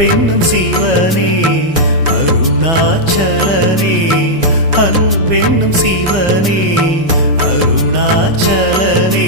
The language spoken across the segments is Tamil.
அன்பென்னும் சிவனே அருணாச்சலனே, அன்பென்னும் சிவனே அருணாச்சலனே,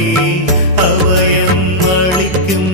அபயம் அளிக்கும்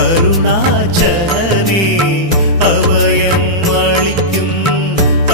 அருணாச்சலனே, அபயம் அளிக்கும்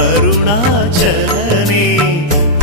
அருணாச்சலனே,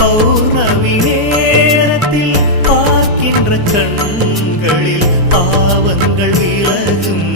பௌர்ணமி நேரத்தில் பார்க்கின்ற கண்களில் பாவங்கள் விலகும்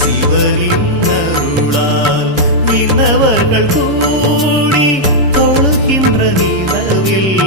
சிவனின் அருளால், விண்ணவர்கள் கூடி தொழுகின்ற நிலவில்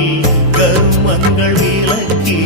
கர்மங்கள் விலக்கி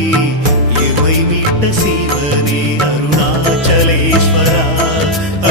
எவை மீட்ட சிவனே அருணாச்சலேஸ்வரா,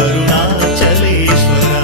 அருணாச்சலேஸ்வரா,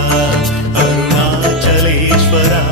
அருணாச்சலேஸ்வரா,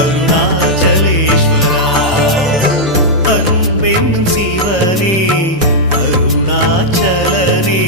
அருணாச்சலேஸ்வரா. அன்பென்னும் சிவனே அருணாச்சலனே,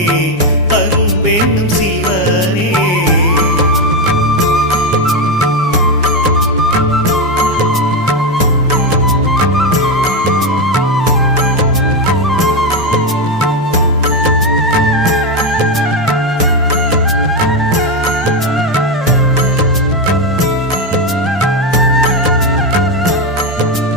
அன்பென்னும் சிவனே.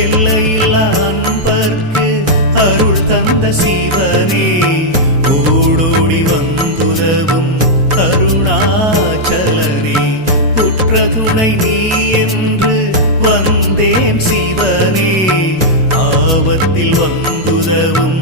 எல்லையில்லா அன்பர்க்கு அருள் தந்த சிவனே, ஓடோடி வந்துதவும் அருணாச்சலனே, உற்ற துணை நீ என்று வந்தேன் சிவனே, ஆபத்தில் வந்துதவும்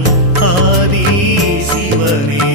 ஆதி சிவனே,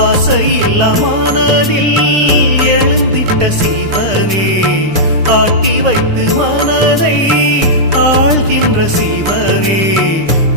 ஆசையில்லா மனதில் எழுந்திட்ட சிவனே, ஆட்டி வைத்து மனதை ஆழ்கின்ற சிவனே,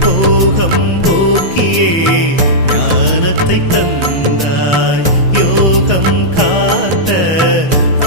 போகம் போக்கியே ஞானத்தை தந்தாய், யோகம் காத்த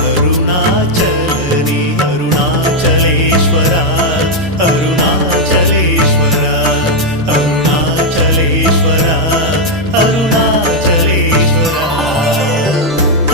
அருணாச்சலனே, அருணாச்சலேஸ்வரா, அருணாச்சலேஸ்வரா, அருணாச்சலேஸ்வரா, அருணாச்சலேஸ்வரா.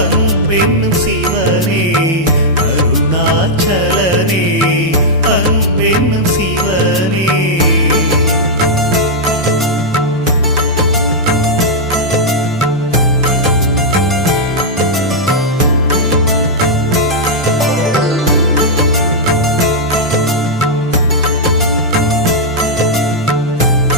அன்பென்னும் சிவனே அருணாச்சலனே, அன்பென்னும் சிவனே.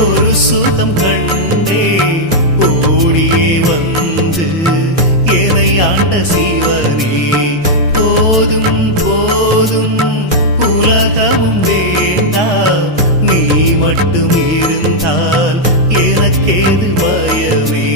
ஒரு சுகம் கண்டே ஓடியே வந்து என்னை ஆண்ட சிவனே, போதும் போதும் உலகமும் வேண்டாம், நீ மட்டும் இருந்தால் எனக்கேது பயமே,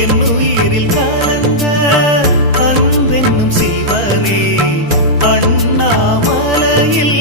என் உயிரில் கலந்த அன்பென்னும் சிவனே, அண்ணாமலையில்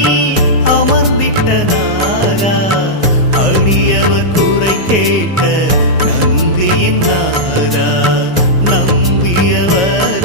அமர்ந்திட்ட நாதா, அடியவர் குறை கேட்ட நந்தியின் நாதா, நம்பியவர்க்கெல்லாம்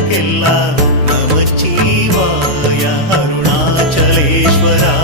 நமச்சிவாய அருணாச்சலேஸ்வரா,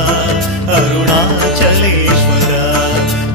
அருணாச்சலேஸ்வரா,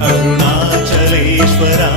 அருணாச்சலேஸ்வரா,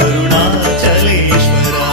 அருணாச்சலேஸ்வரா.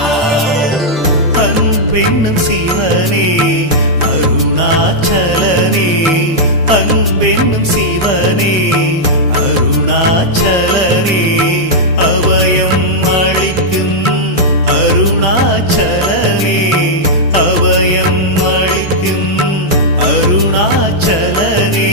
அன்பென்னும் சிவனே அருணாச்சலனே, அன்பென்னும் சிவனே அருணாச்சலனே, அபயம் அளிக்கும் அருணாச்சலனே, அபயம் அளிக்கும் அருணாச்சலனே,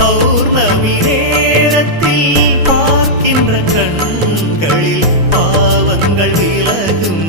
பௌர்ணமி நேரத்தில் பார்க்கின்ற கண்களில் பாவங்கள் விலகும்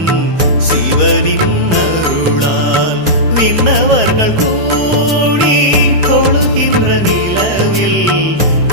சிவனின் அருளால், விண்ணவர்கள் கூடி தொழுகின்ற நிலவில்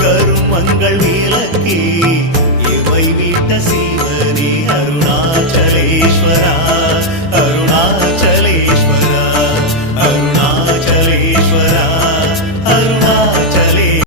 கருமங்கள் விலக்கி இவை விட்ட